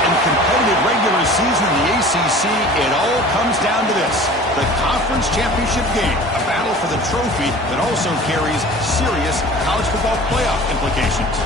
and competitive regular season in the ACC, it all comes down to this: the conference championship game, a battle for the trophy that also carries serious college football playoff implications.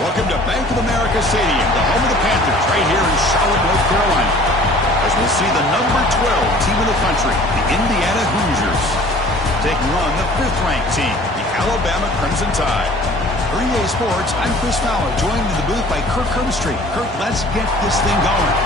Welcome to Bank of America Stadium, the home of the Panthers, right here in Charlotte, North Carolina, as we'll see the number 12 team in the country, the Indiana Hoosiers, taking on the 5th-ranked team, the Alabama Crimson Tide. For EA Sports, I'm Chris Fowler, joined in the booth by Kirk Herbstreit. Kirk, let's get this thing going.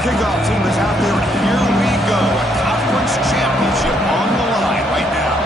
Kickoff team is out there, and here we go. A conference championship on the line right now.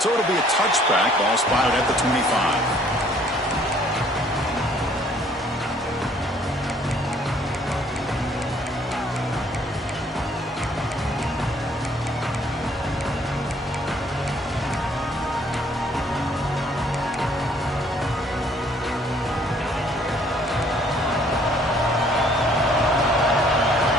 So it'll be a touchback, ball spotted at the 25.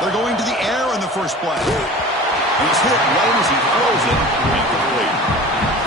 They're going to the air in the first play. He's hit right as he throws it. Incomplete.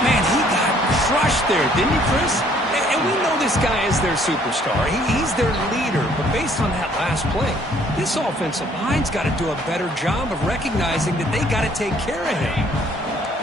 Man, he got crushed there, didn't he, Chris? And we know this guy is their superstar. He's their leader. But based on that last play, this offensive line's got to do a better job of recognizing that they got to take care of him.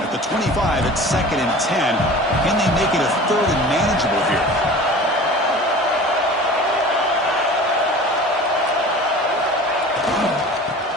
At the 25, it's 2nd and 10. Can they make it a 3rd and manageable here?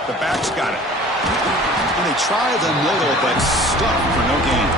The back's got it. And they try the middle, but stuck for no gain.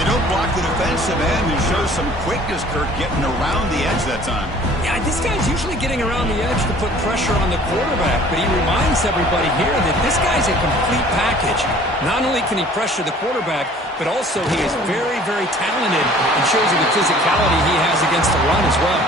They don't block the defensive end and show some quickness, Kirk, getting around the edge that time. Yeah, this guy's usually getting around the edge to put pressure on the quarterback, but he reminds everybody here that this guy's a complete package. Not only can he pressure the quarterback, but also he is very, very talented and shows you the physicality he has against the run as well.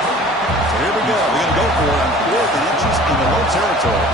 So here we go. We're going to go for it on 4th and inches in the low territory.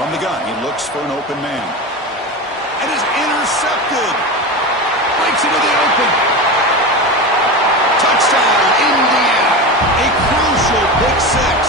From the gun, he looks for an open man. And is intercepted. Breaks into the open. Touchdown, Indiana. A crucial pick six.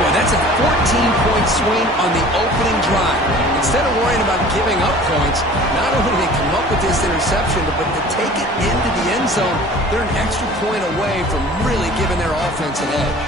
Boy, that's a 14-point swing on the opening drive. Instead of worrying about giving up points, not only do they come up with this interception, but to take it into the end zone, they're an extra point away from really giving their offense an edge.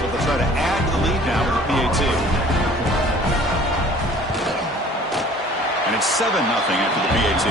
So they'll try to add to the lead now with the PAT. And it's 7-0 after the PAT.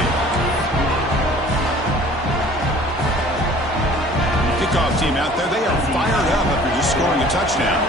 Kickoff team out there, they are fired up after just scoring a touchdown.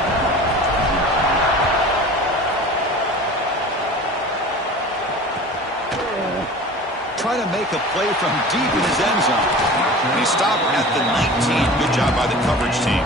Try to make a play from deep in his end zone. And he stopped at the 19. Good job by the coverage team.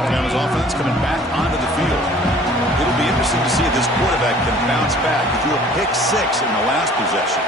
Alabama's offense coming back onto the field. It'll be interesting to see if this quarterback can bounce back. He threw a pick six in the last possession.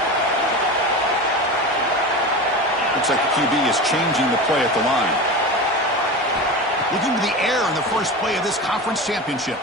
Looks like the QB is changing the play at the line. Looking to the air in the first play of this conference championship.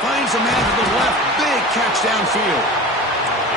Finds a man to the left. Big catch downfield.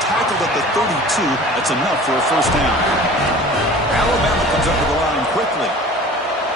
Tackled at the 32. That's enough for a first down. Alabama comes up with the line quickly.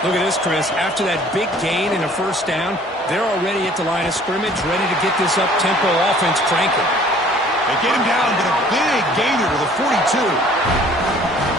Look at this, Chris. After that big gain and a first down, they're already at the line of scrimmage, ready to get this up-tempo offense cranking. They get him down, but a big gainer to the 42.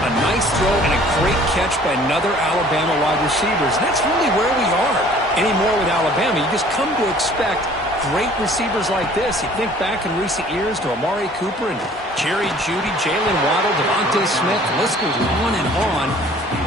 A nice throw and a great catch by another Alabama wide receiver. That's really where we are anymore with Alabama. You just come to expect great receivers like this. You think back in recent years to Amari Cooper and Jerry Jeudy, Jalen Waddle, Devontae Smith. The list goes on and on.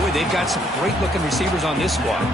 Boy, they've got some great-looking receivers on this squad.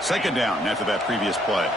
Second down after that previous play.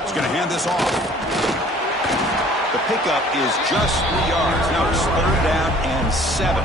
He's going to hand this off. The pickup is just 3 yards. Now it's third down and 7.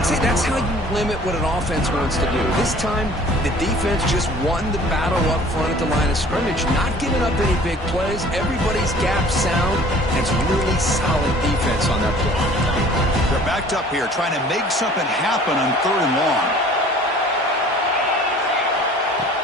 See, that's how you limit what an offense wants to do. This time, the defense just won the battle up front at the line of scrimmage, not giving up any big plays. Everybody's gap sound, and it's really solid defense on that play. They're backed up here, trying to make something happen on third and long.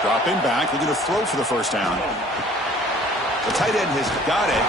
Dropping back, looking to throw for the first down. The tight end has got it.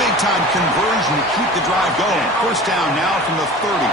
Big-time conversion to keep the drive going. First down now from the 30.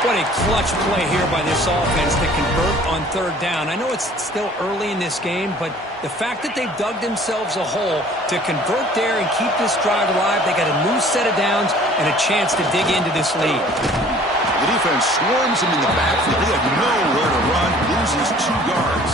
What a clutch play here by this offense to convert on third down. I know it's still early in this game, but the fact that they've dug themselves a hole to convert there and keep this drive alive, they got a new set of downs and a chance to dig into this lead. The defense swarms him in the backfield. He had nowhere to run, loses 2 yards.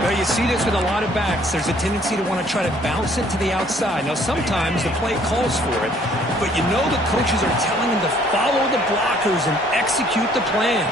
Well, you see this with a lot of backs. There's a tendency to want to try to bounce it to the outside. Now, sometimes the play calls for it, but you know the coaches are telling them to follow the blockers and execute the plan.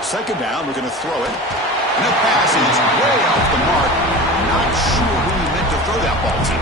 Second down, we're going to throw it. And the pass is way off the mark. Not sure who he meant to throw that ball to.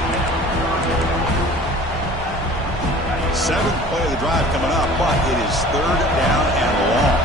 7th play of the drive coming up, but it is third down and long.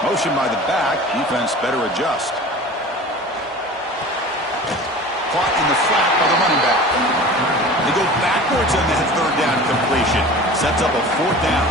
Motion by the back. Defense better adjust. Caught in the flat by the running back. They go backwards on that third down completion. Sets up a 4th down.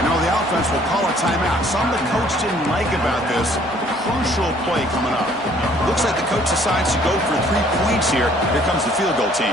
And now the offense will call a timeout. Something the coach didn't like about this. Crucial play coming up. Looks like the coach decides to go for 3 points here. Here comes the field goal team.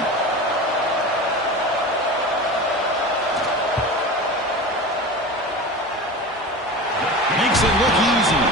Makes it look easy.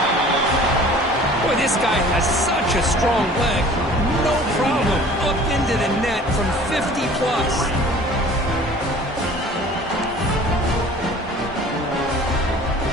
Boy, this guy has such a strong leg. No problem. Up into the net from 50 plus.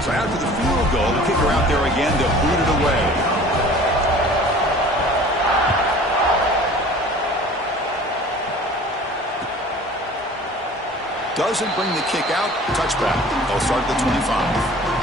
So after the field goal, the kicker out there again to boot it away. Doesn't bring the kick out. Touchback. They'll start at the 25.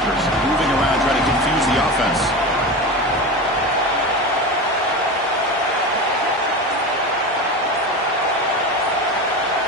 Moving around, trying to confuse the offense.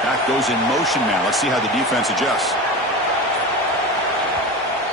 Back goes in motion now. Let's see how the defense adjusts.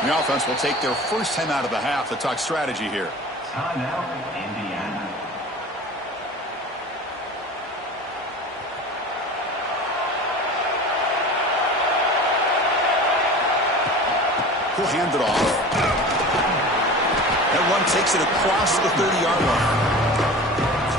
The offense will take their first time out of the half to talk strategy here. Timeout, Indiana. He'll hand it off. That one takes it across the 30-yard line.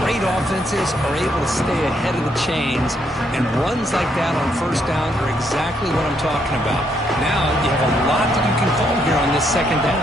Great offenses are able to stay ahead of the chains, and runs like that on first down are exactly what I'm talking about. Now you have a lot that you can call here on this second down.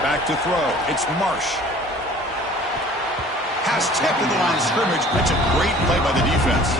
Back to throw. It's Marsh. Has tipped at the line of scrimmage. That's a great play by the defense.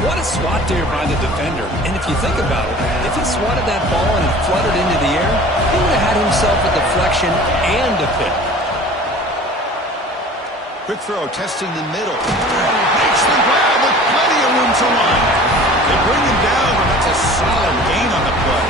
What a swat there by the defender. And if you think about it, if he swatted that ball and it fluttered into the air, he would have had himself a deflection and a pick. Quick throw, testing the middle. Makes the grab with plenty of room to run. They bring him down, but that's a solid gain on the play.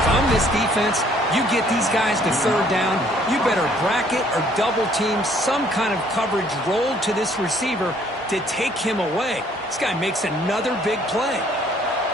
If if I'm this defense, you get these guys to third down, you better bracket or double team some kind of coverage rolled to this receiver to take him away. This guy makes another big play.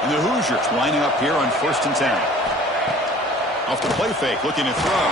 And the Hoosiers lining up here on 1st and 10. Off the play fake, looking to throw.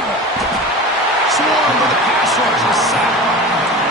Swarmed by the pass rush, a sack.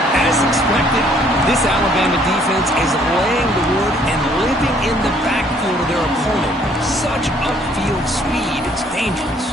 As expected, this Alabama defense is laying the wood and living in the backfield of their opponent. Such upfield speed, it's dangerous.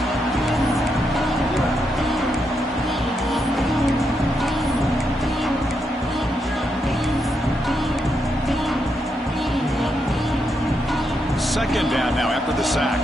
Second down now after the sack.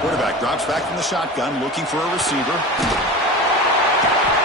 Quarterback drops back from the shotgun, looking for a receiver.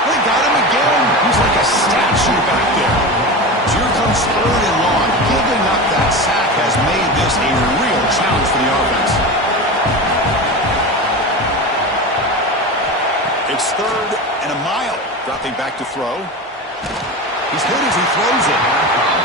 They got him again. He's like a statue back there. Here comes 3rd and long. Giving up that sack has made this a real challenge for the offense. It's 3rd and a mile. Dropping back to throw. He's hit as he throws it,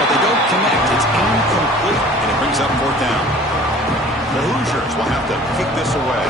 but they don't connect. It's incomplete, and it brings up 4th down. The Hoosiers will have to kick this away.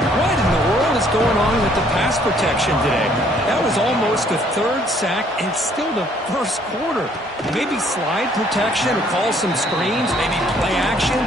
What in the world is going on with the pass protection today? That was almost a 3rd sack and still the 1st quarter. Maybe slide protection or call some screens, maybe play action,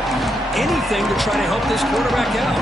anything to try to help this quarterback out.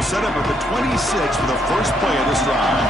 Set up at the 26 for the first play of this drive.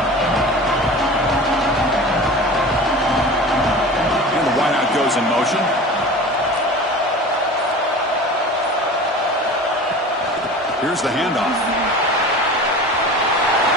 And the wideout goes in motion. Here's the handoff.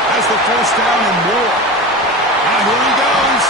Has the first down and more. Now here he goes.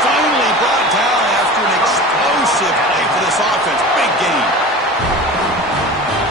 Finally brought down after an explosive play for this offense. Big game.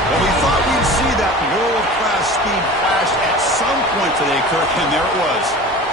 Well, we thought we'd see that world-class speed flash at some point today, Kirk, and there it was.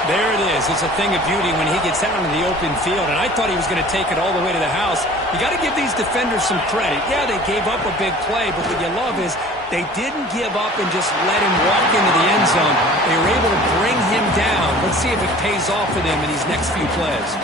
There it is. It's a thing of beauty when he gets out into the open field, and I thought he was going to take it all the way to the house. You got to give these defenders some credit. Yeah, they gave up a big play, but what you love is they didn't give up and just let him walk into the end zone. They were able to bring him down. Let's see if it pays off for them in these next few plays.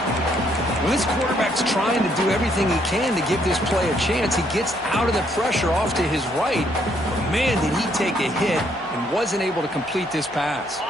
When this quarterback's trying to do everything he can to give this play a chance, he gets out of the pressure off to his right. But man, did he take a hit and wasn't able to complete this pass.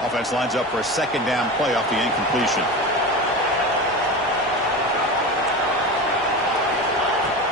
Offense lines up for a 2nd down play off the incompletion.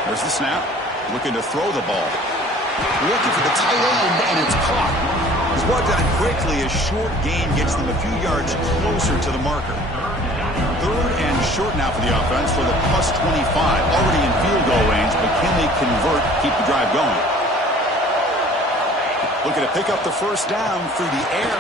There's the snap. Looking to throw the ball. Looking for the tight end, and it's caught. He's brought down quickly. A short gain gets them a few yards closer to the marker. 3rd and short now for the offense for the +25. Already in field goal range, but can they convert, keep the drive going? Looking to pick up the first down through the air.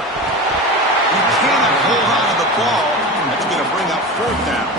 You cannot hold on to the ball. That's going to bring up 4th down.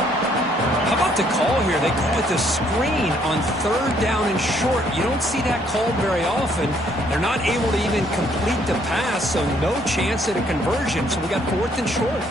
How about the call here? They call it the screen on 3rd down and short. You don't see that called very often. They're not able to even complete the pass, so no chance at a conversion. So we got 4th and short.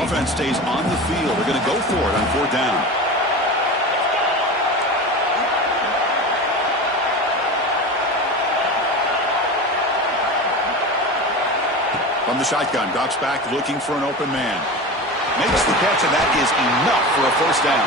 Offense stays on the field. They're going to go for it on 4th down. From the shotgun, drops back, looking for an open man. Makes the catch, and that is enough for a 1st down.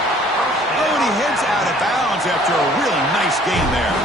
Oh, and he heads out of bounds after a really nice gain there.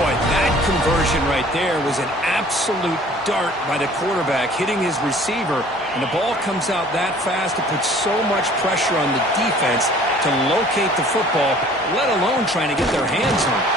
Boy, that conversion right there was an absolute dart by the quarterback, hitting his receiver, and the ball comes out that fast. It puts so much pressure on the defense to locate the football, let alone trying to get their hands on it.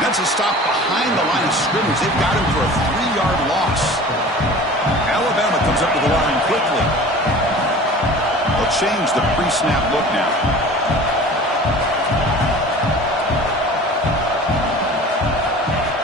That's a stop behind the line of scrimmage. They've got him for a 3-yard loss. Alabama comes up to the line quickly. They'll change the pre-snap look now.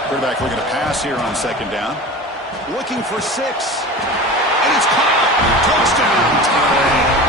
Quarterback looking to pass here on 2nd down. Looking for 6. And it's caught. Touchdown. Tie.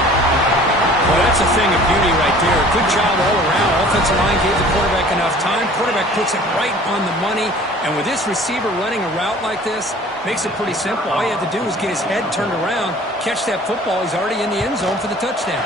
Well, that's a thing of beauty right there. Good job all around. Offensive line gave the quarterback enough time. Quarterback puts it right on the money. And with this receiver running a route like this, makes it pretty simple. All you have to do is get his head turned around, catch that football. He's already in the end zone for the touchdown.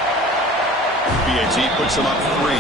BAT puts him up 3.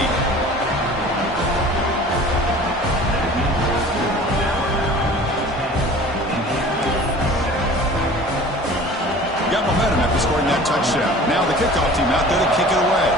Got momentum after scoring that touchdown. Now the kickoff team out there to kick it away.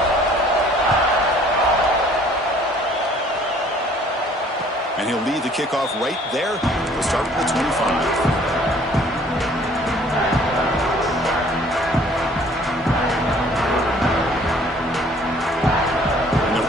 And he'll lead the kickoff right there. We'll start with the 25.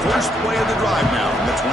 First play of the drive now from the 25.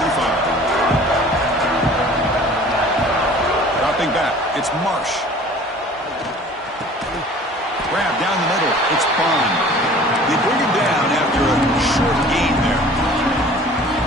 Dropping back, it's Marsh. Grab down the middle, it's Bond. They bring him down after a short gain there.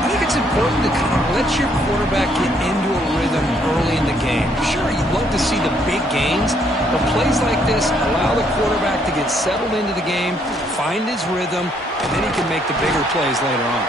I think it's important to kind of let your quarterback get into a rhythm early in the game. Sure, you'd love to see the big gains, but plays like this allow the quarterback to get settled into the game, find his rhythm, and then he can make the bigger plays later on.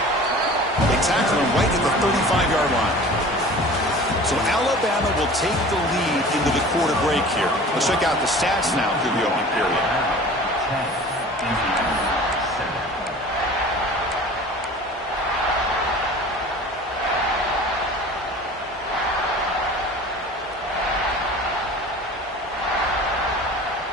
They tackle him right at the 35-yard line. So Alabama will take the lead into the quarter break here. Let's check out the stats now through the opening period.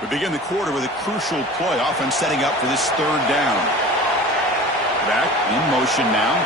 We begin the quarter with a crucial play. Offense setting up for this third down. Back in motion now.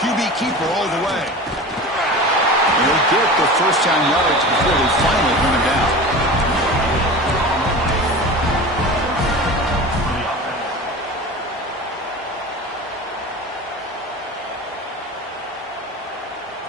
QB keeper all the way. And he'll get the first down yards before they finally bring him down.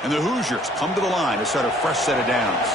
And the Hoosiers come to the line to start a fresh set of downs.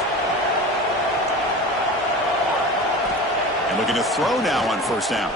Looking to throw now on first down.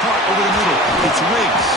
Caught over the middle. It's Riggs.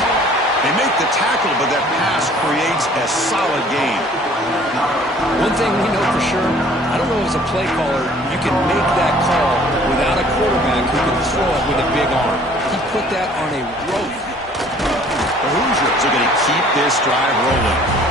They make the tackle, but that pass creates a solid gain. One thing we know for sure, I don't know as a play caller, you can make that call without a quarterback who can throw it with a big arm. He put that on a rope. The Hoosiers are going to keep this drive rolling.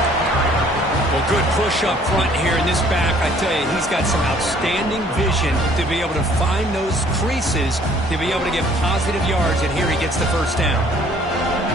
Well, good push up front here in this back. I tell you, he's got some outstanding vision to be able to find those creases, to be able to get positive yards, and here he gets the first down.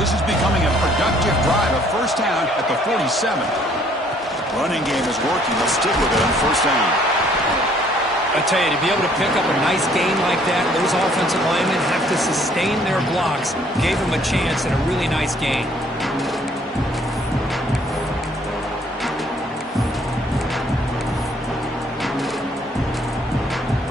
This is becoming a productive drive. A first down at the 47. Running game is working. Let's stick with it on first down. I tell you, to be able to pick up a nice gain like that, those offensive linemen have to sustain their blocks. Gave him a chance and a really nice gain.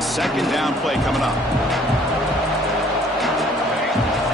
Second down play coming up.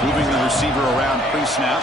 Moving the receiver around pre-snap.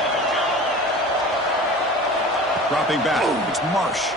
Dropping back. It's Marsh.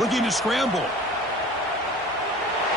Looking to scramble.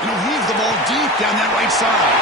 And he'll heave the ball deep down that right side.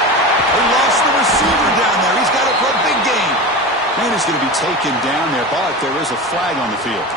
They lost the receiver down there. He's got it for a big gain. And he's going to be taken down there, but there is a flag on the field.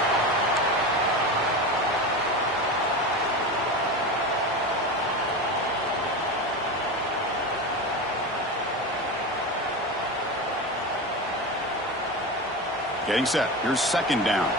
Getting set. Here's second down.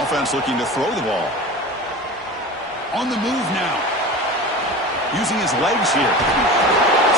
Offense looking to throw the ball. On the move now. Using his legs here.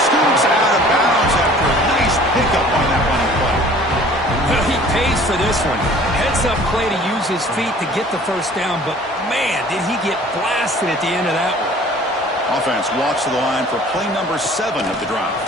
Scoots out of bounds after a nice pickup on that running play. Well, he pays for this one. Heads up play to use his feet to get the first down, but man, did he get blasted at the end of that one. Offense walks to the line for play number 7 of the drive.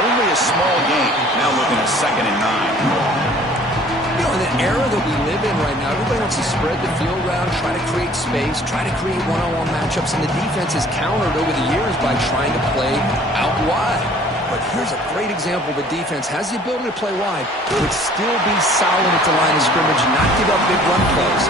Only a small gain. Now looking at 2nd and 9. You know, in the era that we live in right now, everybody wants to spread the field around, try to create space, try to create one-on-one matchups, and the defense has countered over the years by trying to play out wide. But here's a great example. The defense has the ability to play wide, but still be solid at the line of scrimmage, not give up big run plays.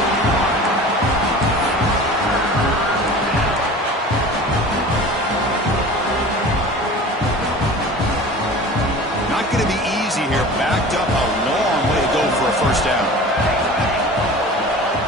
Going to be easy here. Backed up a long way to go for a first down.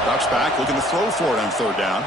Drops back, looking to throw for it on third down.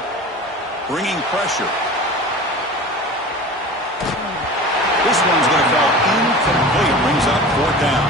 Bringing pressure. This one's going to fall incomplete. Brings up fourth down.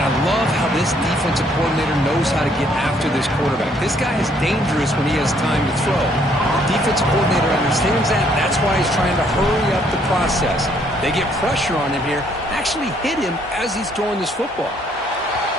And I love how this defensive coordinator knows how to get after this quarterback. This guy is dangerous when he has time to throw. The defensive coordinator understands that. That's why he's trying to hurry up the process. They get pressure on him here, actually hit him as he's throwing this football.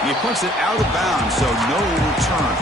He puts it out of bounds, so no return.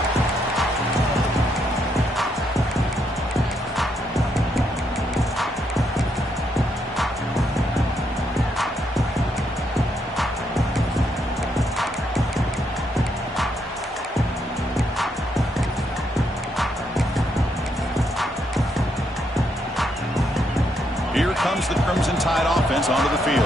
Here comes the Crimson Tide offense onto the field.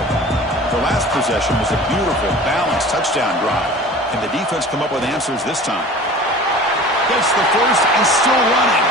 The last possession was a beautiful, balanced touchdown drive. Can the defense come up with answers this time? Gets the first and still running.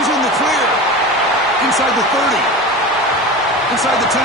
He's in the clear. Inside the 30. Inside the 10.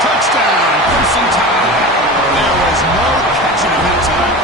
Touchdown, Crimson Tide. There was no catching him that time.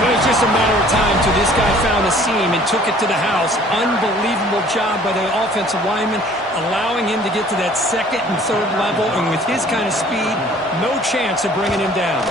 It was just a matter of time till this guy found a seam and took it to the house. Unbelievable job by the offensive lineman, allowing him to get to that second and third level, and with his kind of speed, no chance of bringing him down.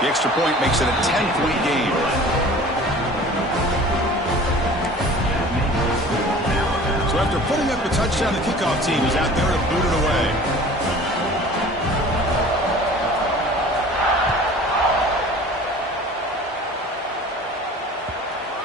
The extra point makes it a 10-point game. So after putting up a touchdown, the kickoff team is out there to boot it away.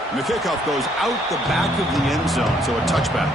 And the kickoff goes out the back of the end zone, so a touchback.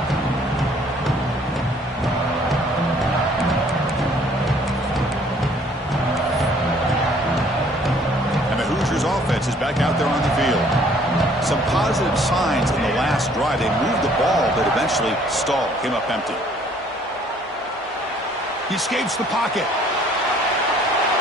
And the Hoosiers offense is back out there on the field. Some positive signs in the last drive. They moved the ball, but eventually stalled, came up empty. He escapes the pocket.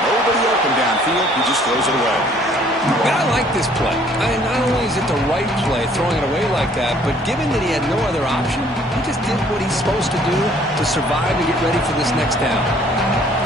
Nobody open downfield. He just throws it away. I like this play. Not only is it the right play, throwing it away like that, but given that he had no other option, he just did what he's supposed to do to survive and get ready for this next down.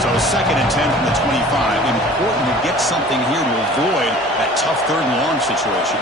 So 2nd and 10 from the 25. Important to get something here to avoid that tough 3rd and long situation.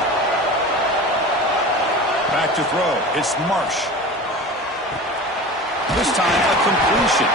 Back to throw. It's Marsh. This time a completion.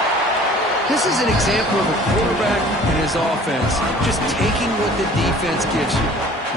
This is an example of a quarterback and his offense just taking what the defense gives you.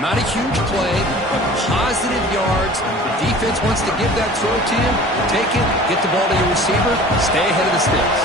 Not a huge play, but positive yards. The defense wants to give that throw to you. Take it, get the ball to your receiver, stay ahead of the sticks.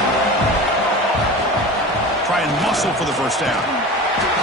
Try and muscle for the first down.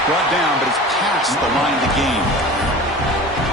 Brought down, but it's past the line to gain.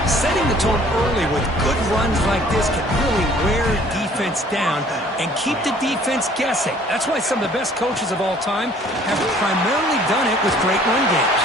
Setting the tone early with good runs like this can really wear defense down and keep the defense guessing. That's why some of the best coaches of all time have primarily done it with great run games.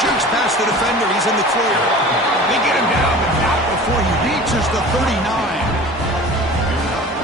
Jukes past the defender. He's in the clear. They get him down, but not before he reaches the 39.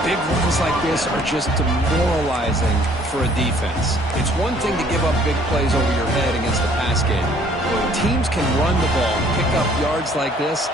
Big runs like this are just demoralizing for a defense. It's one thing to give up big plays over your head against the pass game. When teams can run the ball and pick up yards like this,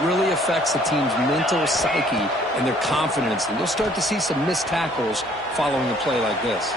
really affects the team's mental psyche and their confidence. And you'll start to see some missed tackles following a play like this.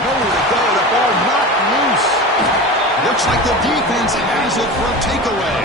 Nowhere to go. The ball knocked loose. Looks like the defense has it for a takeaway.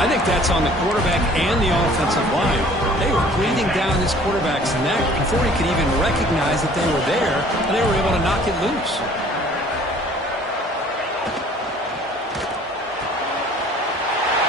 I think that's on the quarterback and the offensive line. They were breathing down this quarterback's neck before he could even recognize that they were there, and they were able to knock it loose.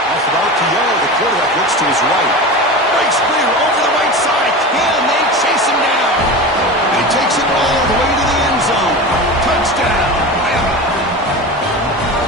Off about Keogh, the quarterback looks to his right. Breaks clear over the right side. Can they chase him down? And he takes it all the way to the end zone. Touchdown.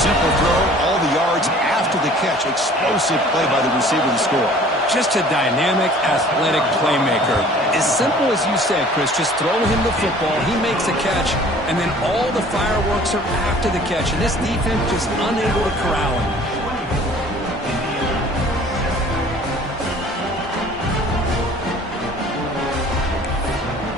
Simple throw, all the yards after the catch. Explosive play by the receiver to score. Just a dynamic, athletic playmaker. As simple as you said, Chris, just throw him the football, he makes a catch, and then all the fireworks are after the catch. And this defense just unable to corral him.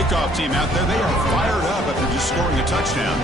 Kickoff team out there, they are fired up after just scoring a touchdown.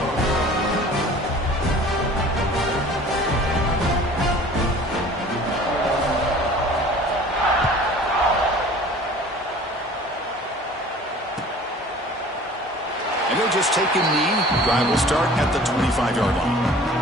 And they'll just take a knee. Drive will start at the 25-yard line.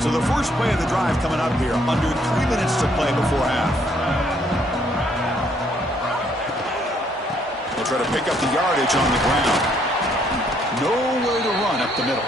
So the first first play of the drive coming up here. Under 3 minutes to play before half. They'll try to pick up the yardage on the ground. Nowhere to run up the middle.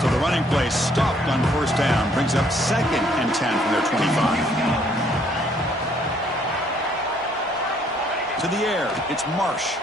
So the running play stopped on first down. Brings up 2nd and 10 from their 25. To the air, it's Marsh.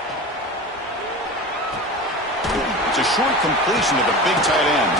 It's a short completion to the big tight end.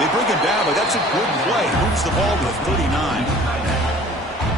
They bring him down, but that's a good play. Moves the ball to the 39.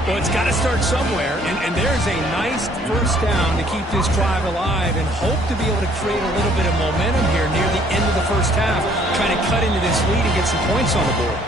Well, it's got to start somewhere, and there's a nice first down to keep this drive alive and hope to be able to create a little bit of momentum here near the end of the first half, trying to cut into this lead and get some points on the board.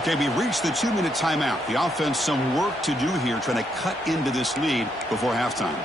Okay, we reached the 2-minute timeout. The offense some work to do here, trying to cut into this lead before halftime.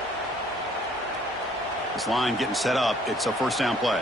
This line getting set up. It's a first down play.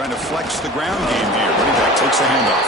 Trying to flex the ground game here. Running back takes the handoff.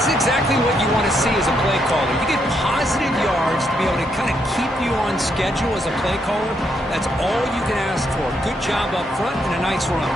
It's exactly what you want to see as a play caller. You get positive yards to be able to kind of keep you on schedule as a play caller. That's all you can ask for. Good job up front and a nice run.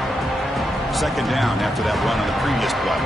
Second down after that run on the previous play.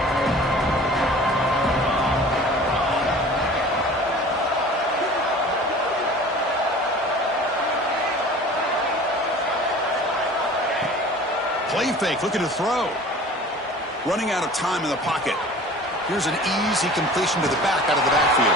Play fake, looking to throw. Running out of time in the pocket. Here's an easy completion to the back out of the backfield.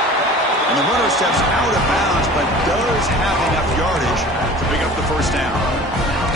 And the runner steps out of bounds, but does have enough yardage to pick up the first down.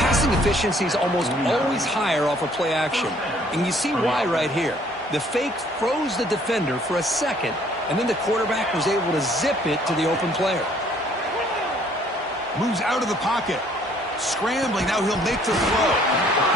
Passing efficiency is almost always higher off of play action. And you see why right here. The fake froze the defender for a second, and then the quarterback was able to zip it to the open player. Moves out of the pocket. Scrambling, now he'll make the throw.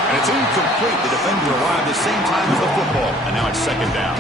And it's incomplete. The defender arrived at the same time as the football. And now it's second down.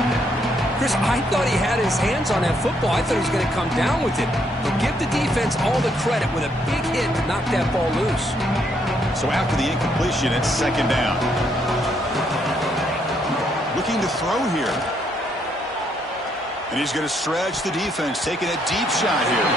Chris, I thought he had his hands on that football. I thought he was going to come down with it. But give the defense all the credit with a big hit to knock that ball loose. So after the incompletion, it's second down. Looking to throw here. And he's going to stretch the defense, taking a deep shot here.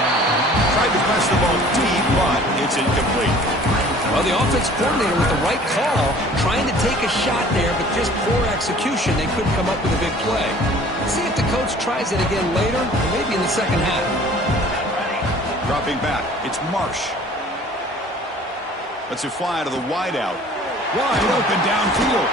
Tried to press the ball deep, but it's incomplete. Well, the offense coordinator with the right call, trying to take a shot there, but just poor execution. They couldn't come up with a big play. Let's see if the coach tries it again later, or maybe in the second half. Dropping back, it's Marsh. Lets it fly to the wideout. Wide open downfield.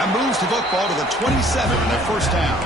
And moves the football to the 27 and their first down.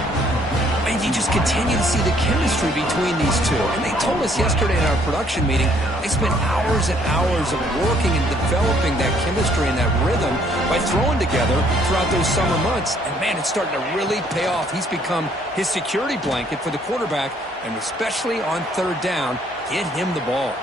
And you just continue to see the chemistry between these two. And they told us yesterday in our production meeting, they spent hours and hours of working and developing that chemistry and that rhythm by throwing together throughout those summer months. And, man, it's starting to really pay off. He's become his security blanket for the quarterback, and especially on third down, get him the ball.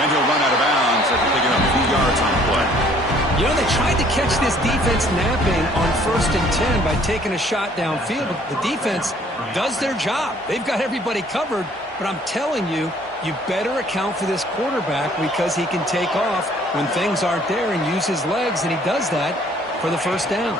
Then he'll run out of bounds after picking up 2 yards on the play. You know, they tried to catch this defense napping on 1st and 10 by taking a shot downfield, but the defense does their job. They've got everybody covered, but I'm telling you, you better account for this quarterback because he can take off when things aren't there and use his legs, and he does that for the first down.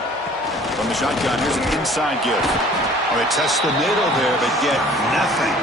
From the shotgun, here's an inside give. Oh, they test the middle there, but get nothing.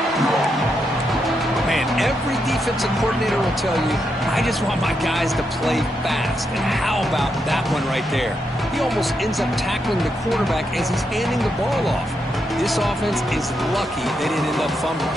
Man, every defensive coordinator will tell you, I just want my guys to play fast. And how about that one right there? He almost ends up tackling the quarterback as he's handing the ball off. This offense is lucky they didn't end up fumbling.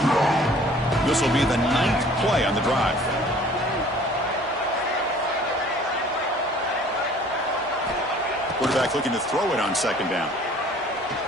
This will be the 9th play on the drive. Quarterback looking to throw it on second down.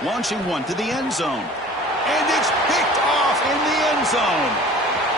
Launching one to the end zone. And it's picked off in the end zone.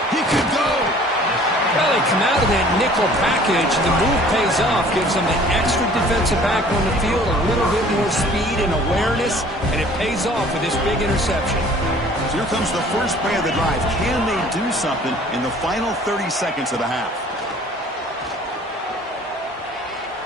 He could go. Well, they come out of that nickel package. The move pays off, gives them an extra defensive back on the field, a little bit more speed and awareness, and it pays off with this big interception. So here comes the first play of the drive. Can they do something in the final 30 seconds of the half?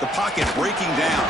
The pocket breaking down.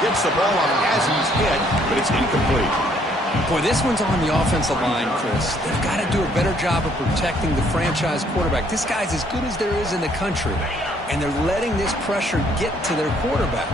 Gets the ball off as he's hit, but it's incomplete. Boy, this one's on the offensive line, Chris. They've got to do a better job of protecting the franchise quarterback. This guy's as good as there is in the country. and they're letting this pressure get to their quarterback.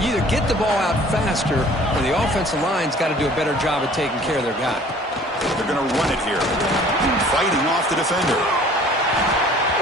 You either get the ball out faster, or the offensive line's got to do a better job of taking care of their guy. They're going to run it here. Fighting off the defender.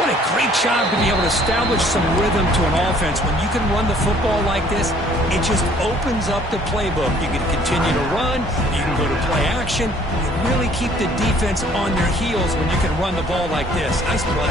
What a great job to be able to establish some rhythm to an offense. When you can run the football like this, it just opens up the playbook. You can continue to run. You can go to play action. You really keep the defense on their heels when you can run the ball like this. Nice play.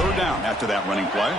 Third down after that running play.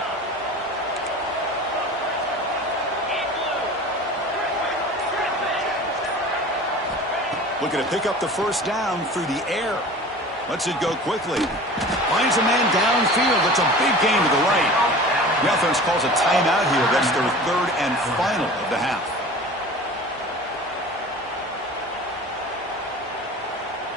Looking to pick up the first down through the air. Lets it go quickly. Finds a man downfield. That's a big gain to the right. The offense calls a timeout here. That's their third and final of the half.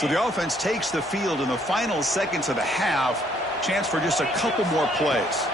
So the offense takes the field in the final seconds of the half. Chance for just a couple more plays.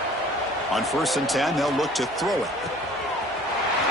On 1st and 10, they'll look to throw it.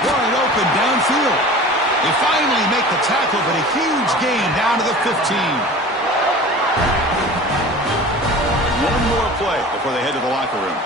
Wide open downfield. They finally make the tackle, but a huge gain down to the 15. One more play before they head to the locker room.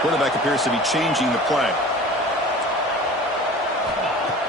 Quarterback appears to be changing the play.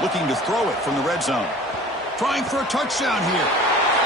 Looking to throw it from the red zone. Trying for a touchdown here.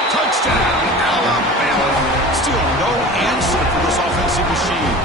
Touchdown, Alabama. Still no answer for this offensive machine.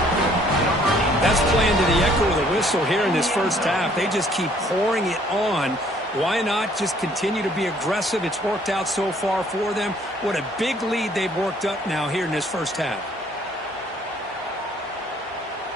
That's playing to the echo of the whistle here in this first half. They just keep pouring it on. Why not just continue to be aggressive? It's worked out so far for them. What a big lead they've worked up now here in this first half.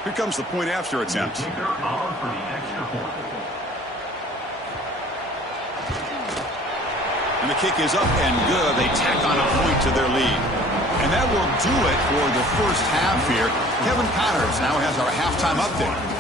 Here comes the point after attempt. And the kick is up and good. They tack on a point to their lead. And that will do it for the first half here. Kevin Connors now has our halftime update.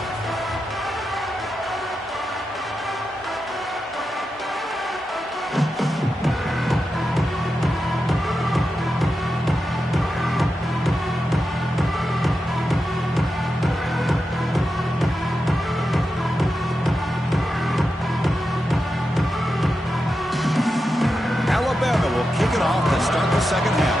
Second half.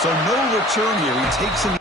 So no return here. He takes him.